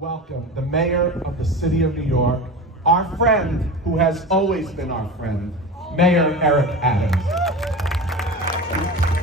welcome the mayor of the city of New York, our friend who has always been our friend, Mayor Eric Adams.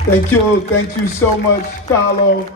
Thank you so much, Carlo.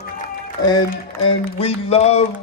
And we love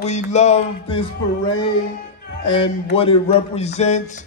this parade and what it represents.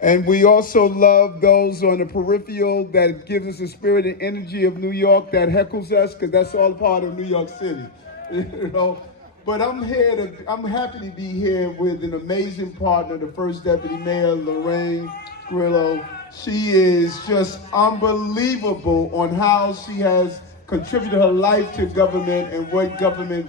And we also love those on the peripheral that gives us the spirit and energy of New York, that heckles us, because that's all part of New York City. You know? But I'm happy to be here with an amazing partner, the First Deputy Mayor, Lorraine Grillo. She is just unbelievable on how she has contributed her life to government and what government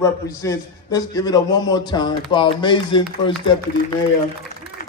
represents. Let's give it up one more time for our amazing First Deputy Mayor,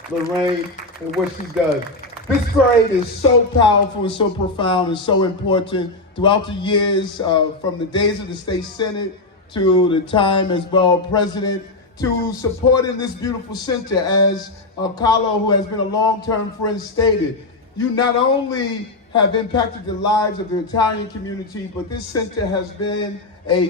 Lorraine, and what she does. This parade is so powerful and so profound and so important throughout the years, from the days of the State Senate to the time as borough president, to supporting this beautiful center. As Carlo, who has been a long-term friend, stated, you not only have impacted the lives of the Italian community, but this center has been a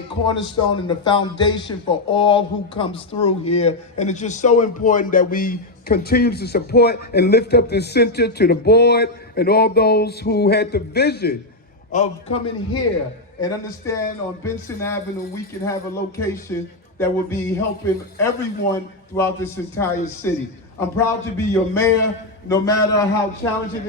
cornerstone and the foundation for all who comes through here. And it's just so important that we continue to support and lift up this center, to the board and all those who had the vision of coming here and understand on Benson Avenue we can have a location that will be helping everyone throughout this entire city. I'm proud to be your mayor. No matter how challenging it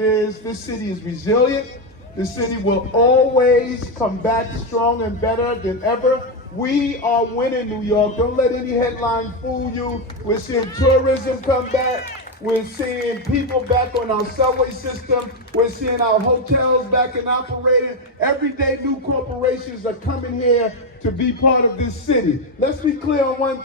is, this city is resilient. This city will always come back strong and better than ever. We are winning, New York. Don't let any headline fool you. We're seeing tourism come back. We're seeing people back on our subway system. We're seeing our hotels back and operating. Every day new corporations are coming here to be part of this city. Let's be clear on one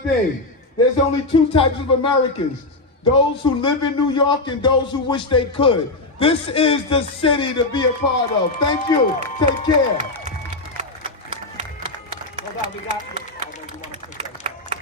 thing. There's only two types of Americans: those who live in New York and those who wish they could. This is the city to be a part of. Thank you. Take care.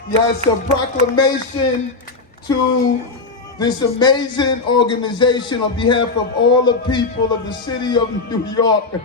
Yes, a proclamation to this amazing organization on behalf of all the people of the city of New York.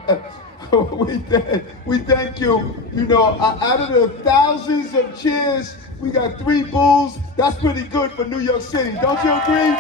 we thank you. You know, out of the thousands of cheers, we got 3 boos. That's pretty good for New York City. Don't you agree?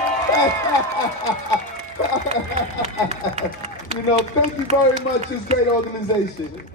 You know, thank you very much, this great organization.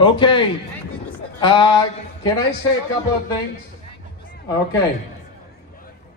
Okay. Can I say a couple of things? Okay.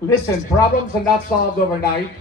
Listen, problems are not solved overnight.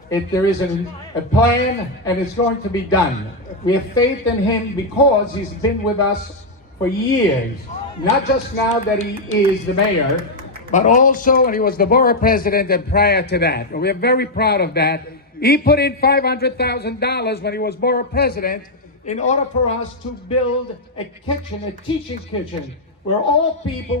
There is a plan, and it's going to be done. We have faith in him because he's been with us for years. Not just now that he is the mayor, but also when he was the borough president and prior to that. And we are very proud of that. He put in $500,000 when he was borough president in order for us to build a kitchen, a teaching kitchen, where all people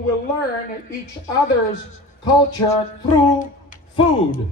will learn each other's culture through food.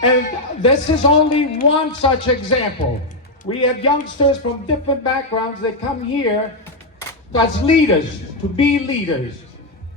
And this is only one such example. We have youngsters from different backgrounds that come here as leaders, to be leaders,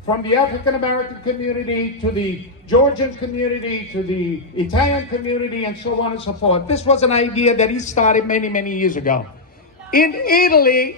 from the African American community to the Georgian community to the Italian community and so on and so forth. This was an idea that he started many, many years ago. In Italy,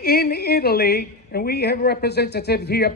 and we have representatives here,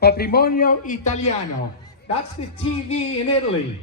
Patrimonio Italiano. That's the TV in Italy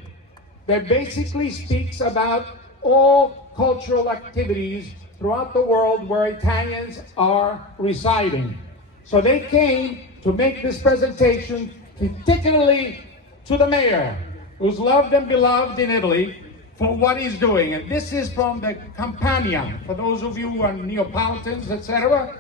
that basically speaks about all cultural activities throughout the world where Italians are residing. So they came to make this presentation, particularly to the mayor, who's loved and beloved in Italy for what he's doing. And this is from the Campania, for those of you who are Neapolitans, etc.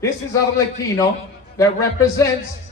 This is Arlecchino that represents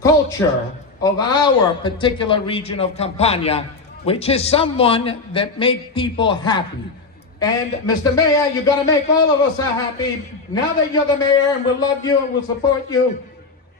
culture of our particular region of Campania, which is someone that made people happy. And Mr. Mayor, you're gonna make all of us happy now that you're the mayor, and we'll love you and we'll support you.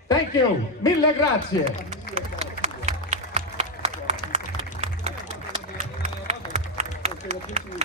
Thank you. Mille grazie.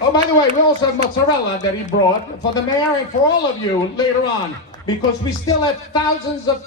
Oh, by the way, we also have mozzarella that he brought for the mayor and for all of you later on, because we still have thousands of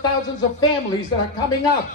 families that are coming up.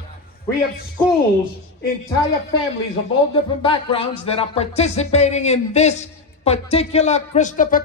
We have schools, entire families of all different backgrounds that are participating in this particular Cristoforo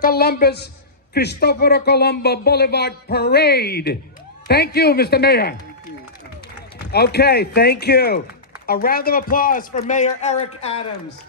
Colombo Boulevard Parade. Thank you, Mr. Mayor. Okay, thank you. A round of applause for Mayor Eric Adams.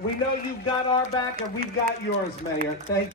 We know you've got our back and we've got yours, Mayor. Thank you.